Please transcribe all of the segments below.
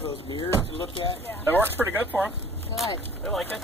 have those mirrors to look at. Yeah. That works pretty good for them. Good. They like it.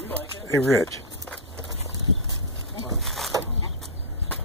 You like it. Hey, Rich.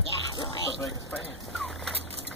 This is the biggest fan.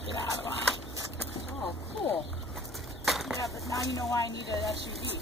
Get out of the way. Oh, cool. Yeah, but now you know why I need an SUV.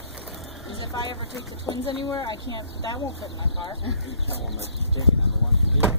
Because if I ever take the twins anywhere, I can't, that won't fit in my car. You tell them that you're taking on the one from here.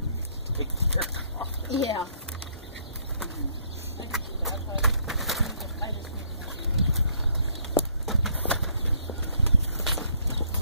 Take their car. Yeah. I just do that, but I just need an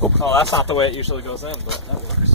SUV. Oh, that's not the way it usually goes in, but that works.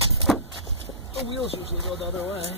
The wheels usually go the other way.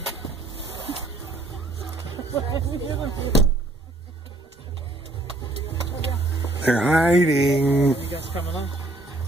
They're hiding. You guys coming on?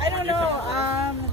I don't know.